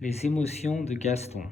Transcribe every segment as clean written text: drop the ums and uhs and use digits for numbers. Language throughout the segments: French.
Les émotions de Gaston.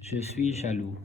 Je suis jaloux.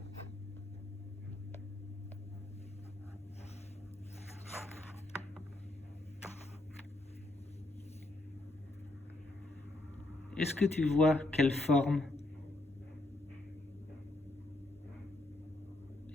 Est-ce que tu vois quelle forme?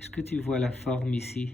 Est-ce que tu vois la forme ici?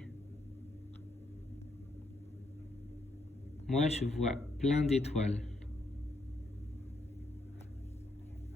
Moi, je vois plein d'étoiles.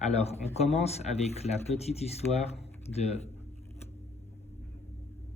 Alors, on commence avec la petite histoire de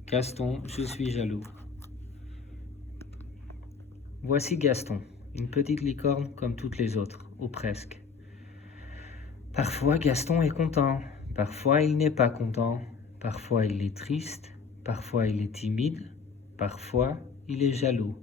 Gaston, je suis jaloux. Voici Gaston, une petite licorne comme toutes les autres, ou presque. Parfois Gaston est content, parfois il n'est pas content, parfois il est triste, parfois il est timide, parfois il est jaloux.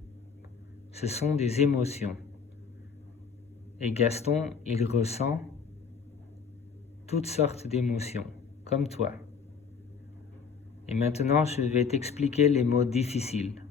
Ce sont des émotions. Et Gaston, il ressent toutes sortes d'émotions, comme toi. Et maintenant, je vais t'expliquer les mots difficiles.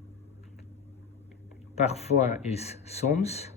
Parfois is soms,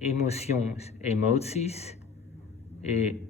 émotions, emoties, et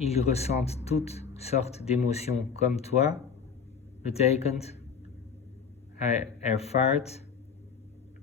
ils ressentent toutes sortes d'émotions comme toi, betekent hij ervaart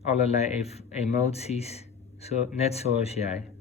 allerlei emoties, net zoals jij.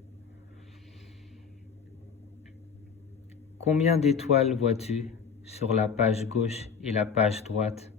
Combien d'étoiles vois-tu sur la page gauche et la page droite?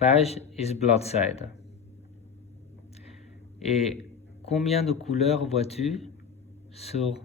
Page is bladzijde. Et combien de couleurs vois-tu sur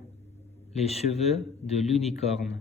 les cheveux de l'unicorne?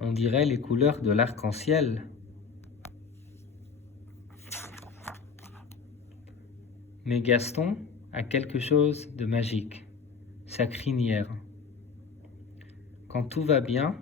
On dirait les couleurs de l'arc-en-ciel. Mais Gaston a quelque chose de magique, sa crinière. Quand tout va bien,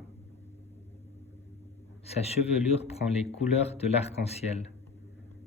sa chevelure prend les couleurs de l'arc-en-ciel.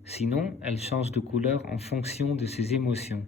Sinon, elle change de couleur en fonction de ses émotions.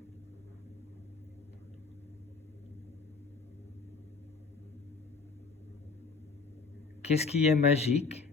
Qu'est-ce qui est magique?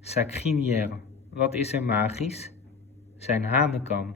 Sa crinière. Wat is er magisch? Zijn hanenkam.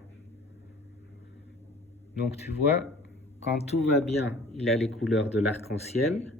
Donc tu vois, quand tout va bien, il a les couleurs de l'arc-en-ciel.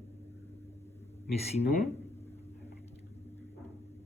Mais sinon,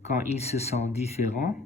quand il se sent différent,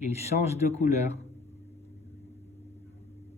il change de couleur.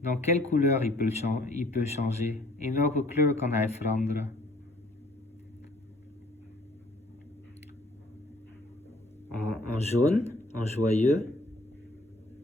Dans quelle couleur il peut changer? In welke kleur kan hij veranderen? En jaune, en joyeux,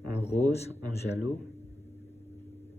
en rose, en jaloux,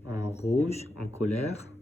en rouge, en colère,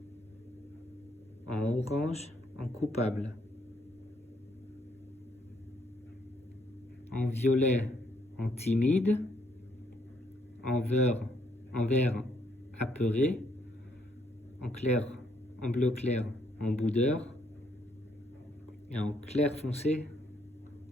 en orange, en coupable, en violet, en timide, en vert, apeuré, en bleu clair, en boudeur, et en clair foncé,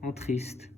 en triste.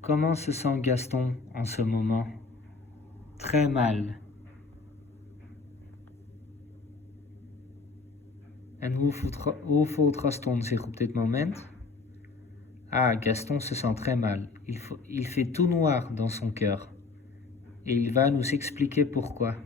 Comment se sent Gaston en ce moment? Très mal. En hoe voelt Gaston zich op dit moment? Ah, Gaston se sent très mal. Il fait tout noir dans son cœur. Et il va nous expliquer pourquoi.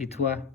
Et toi,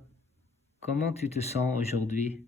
comment tu te sens aujourd'hui?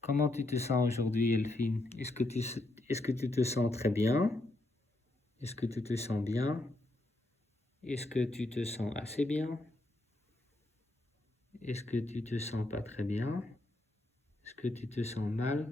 Comment tu te sens aujourd'hui, Elphine? Est-ce que tu te sens très bien? Est-ce que tu te sens bien? Est-ce que tu te sens assez bien? Est-ce que tu te sens pas très bien? Est-ce que tu te sens mal?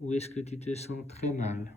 Ou est-ce que tu te sens très mal?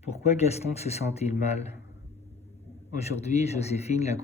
Pourquoi Gaston se sent-il mal? Aujourd'hui, Joséphine, la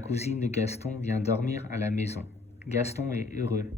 cousine de Gaston, vient dormir à la maison. Gaston est heureux.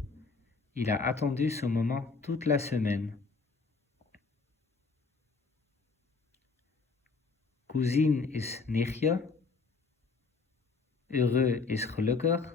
Il a attendu ce moment toute la semaine. Cousine is nichtje. Heureux is gelukkig.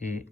Et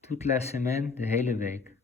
toute la semaine, de hele week.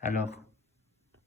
Alors,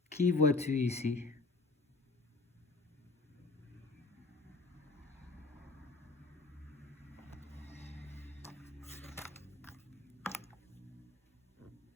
qui vois-tu ici?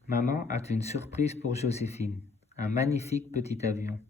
Maman a une surprise pour Joséphine, un magnifique petit avion.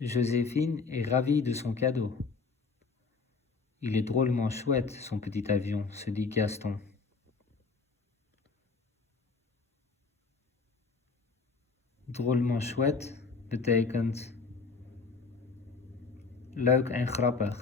Joséphine est ravie de son cadeau. Il est drôlement chouette, son petit avion, se dit Gaston. Drôlement chouette betekent leuk en grappig.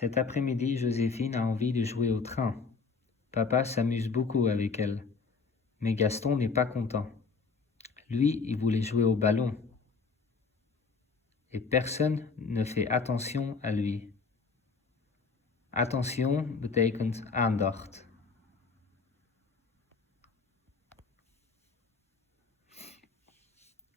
Cet après-midi, Joséphine a envie de jouer au train. Papa s'amuse beaucoup avec elle. Mais Gaston n'est pas content. Lui, il voulait jouer au ballon. Et personne ne fait attention à lui. Attention betekent aandacht.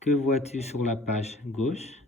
Que vois-tu sur la page gauche?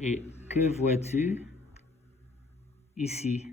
Et que vois-tu ici?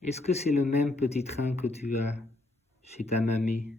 Est-ce que c'est le même petit train que tu as chez ta mamie?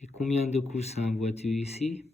Et combien de coussins vois-tu ici?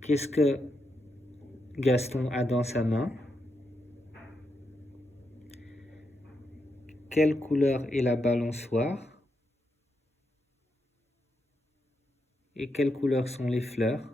Qu'est-ce que Gaston a dans sa main? Quelle couleur est la balançoire? Et quelles couleurs sont les fleurs?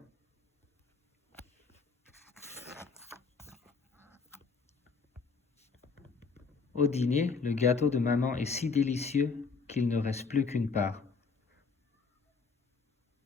Au dîner, le gâteau de maman est si délicieux qu'il ne reste plus qu'une part.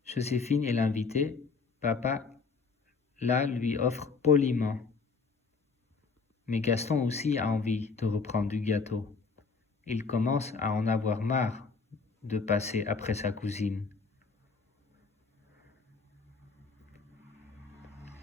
Joséphine est l'invitée. Papa la lui offre poliment. Mais Gaston aussi a envie de reprendre du gâteau. Il commence à en avoir marre de passer après sa cousine.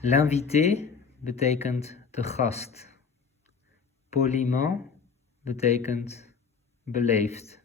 L'invité betekent de gast. Poliment betekent beleefd.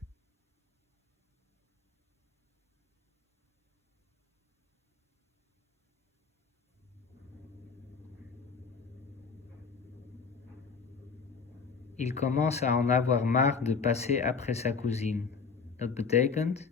Il commence à en avoir marre de passer après sa cousine. Dat betekent,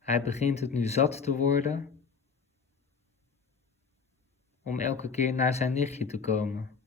hij begint het nu zat te worden om elke keer naar zijn nichtje te komen.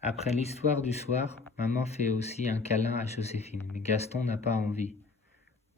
Après l'histoire du soir, maman fait aussi un câlin à Joséphine, mais Gaston n'a pas envie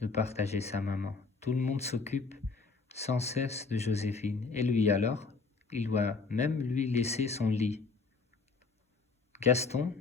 de partager sa maman. Tout le monde s'occupe sans cesse de Joséphine, et lui alors, il doit même lui laisser son lit. Gaston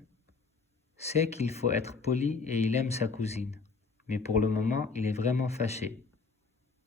sait qu'il faut être poli et il aime sa cousine, mais pour le moment, il est vraiment fâché.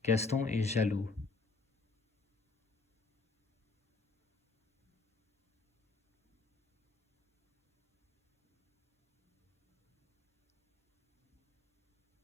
Gaston est jaloux.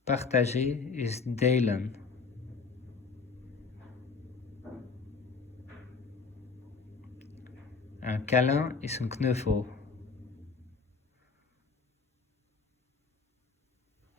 Partager is delen. Un câlin is een knuffel.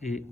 Et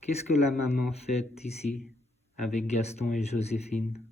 qu'est-ce que la maman fait ici avec Gaston et Joséphine?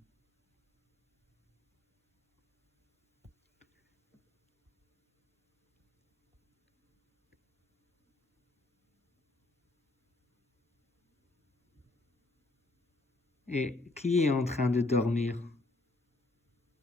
Et qui est en train de dormir?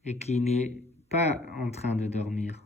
Et qui n'est pas en train de dormir?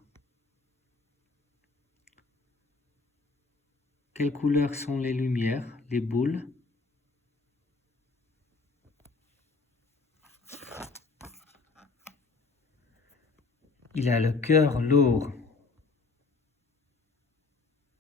Quelles couleurs sont les lumières, les boules? Il a le cœur lourd.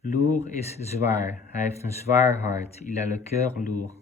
Lourd is zwaar. Hij heeft een zwaar hart. Il a le cœur lourd.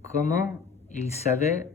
Comment il savait,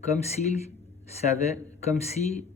comme s'il savait, comme s'il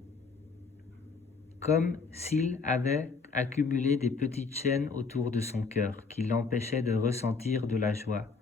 avait accumulé des petites chaînes autour de son cœur qui l'empêchaient de ressentir de la joie.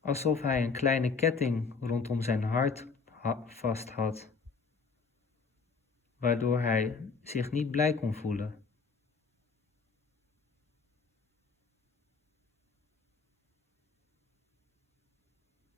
Alsof hij een kleine ketting rondom zijn hart vast had, waardoor hij zich niet blij kon voelen.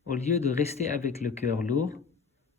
Au lieu de rester avec le cœur lourd,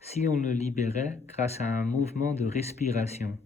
si on le libérait grâce à un mouvement de respiration.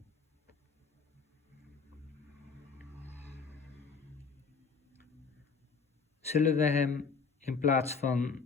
Zullen we hem in plaats van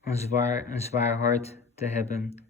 een zwaar hart te hebben,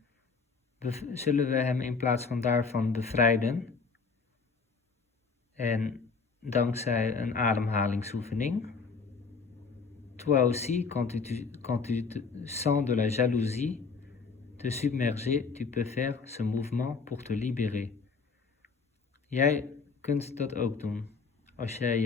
zullen we hem in plaats van daarvan bevrijden? En dankzij een ademhalingsoefening. Toi aussi, quand tu te sens de la jalousie te submerger, tu peux faire ce mouvement pour te libérer. Jij kunt dat ook doen. Als jij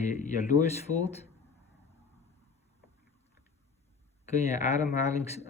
je jaloers voelt, kun je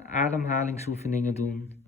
ademhalingsoefeningen doen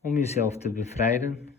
om jezelf te bevrijden.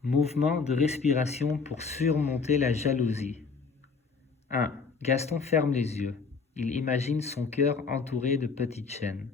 Mouvement de respiration pour surmonter la jalousie. 1. Gaston ferme les yeux. Il imagine son cœur entouré de petites chaînes.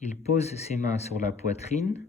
Il pose ses mains sur la poitrine.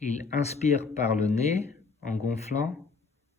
Il inspire par le nez en gonflant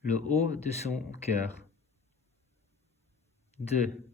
le haut de son cœur. 2.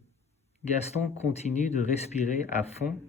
Gaston continue de respirer à fond.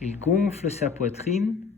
Il gonfle sa poitrine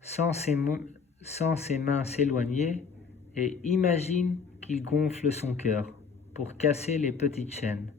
sans ses mains s'éloigner et imagine qu'il gonfle son cœur pour casser les petites chaînes.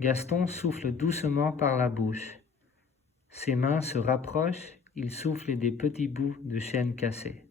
Gaston souffle doucement par la bouche. Ses mains se rapprochent, il souffle des petits bouts de chaîne cassés.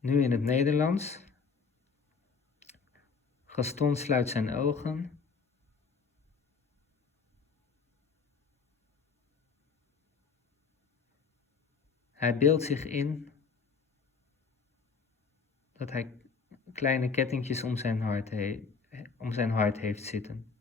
Nu in het Nederlands. Gaston sluit zijn ogen. Hij beeldt zich in dat hij kleine kettingjes om zijn hart heeft zitten.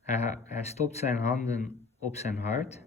Hij stopt zijn handen op zijn hart.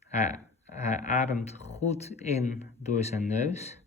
Hij ademt goed in door zijn neus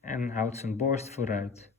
en houdt zijn borst vooruit.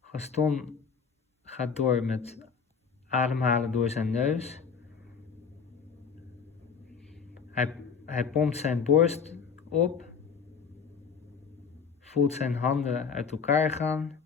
Gaston gaat door met ademhalen door zijn neus. Hij pompt zijn borst op, voelt zijn handen uit elkaar gaan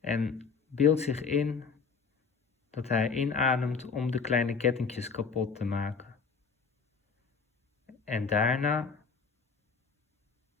en beeldt zich in dat hij inademt om de kleine kettingjes kapot te maken. En daarna,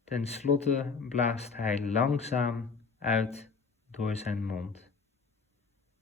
tenslotte, blaast hij langzaam uit door zijn mond.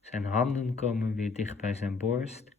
Zijn handen komen weer dicht bij zijn borst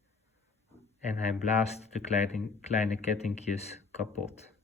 en hij blaast de kleine kettingjes kapot.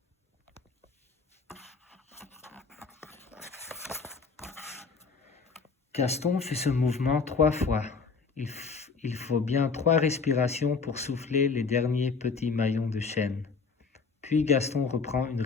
Gaston fait ce mouvement 3 fois. Il faut bien 3 respirations pour souffler les derniers petits maillons de chaîne. Puis Gaston reprend une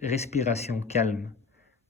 respiration calme.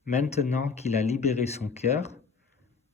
Maintenant qu'il a libéré son cœur,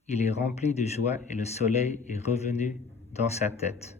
il est rempli de joie et le soleil est revenu dans sa tête.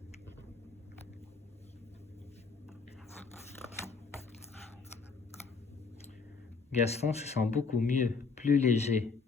Gaston se sent beaucoup mieux, plus léger.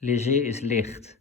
Léger is licht.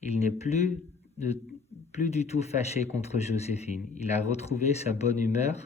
Il n'est plus du tout fâché contre Joséphine. Il a retrouvé sa bonne humeur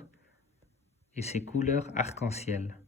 et ses couleurs arc-en-ciel.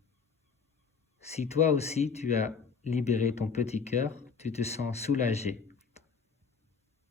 Si toi aussi tu as libéré ton petit cœur, tu te sens soulagé.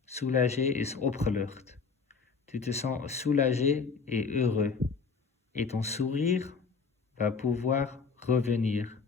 Soulagé is opgelucht. Tu te sens soulagé et heureux. Et ton sourire va pouvoir revenir.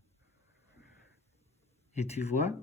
Et tu vois,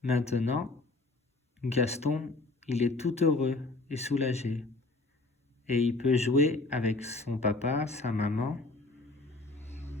maintenant, Gaston, il est tout heureux et soulagé. Et il peut jouer avec son papa, sa maman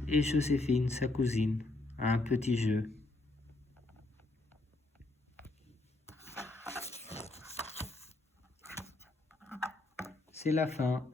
et Joséphine, sa cousine, à un petit jeu. C'est la fin.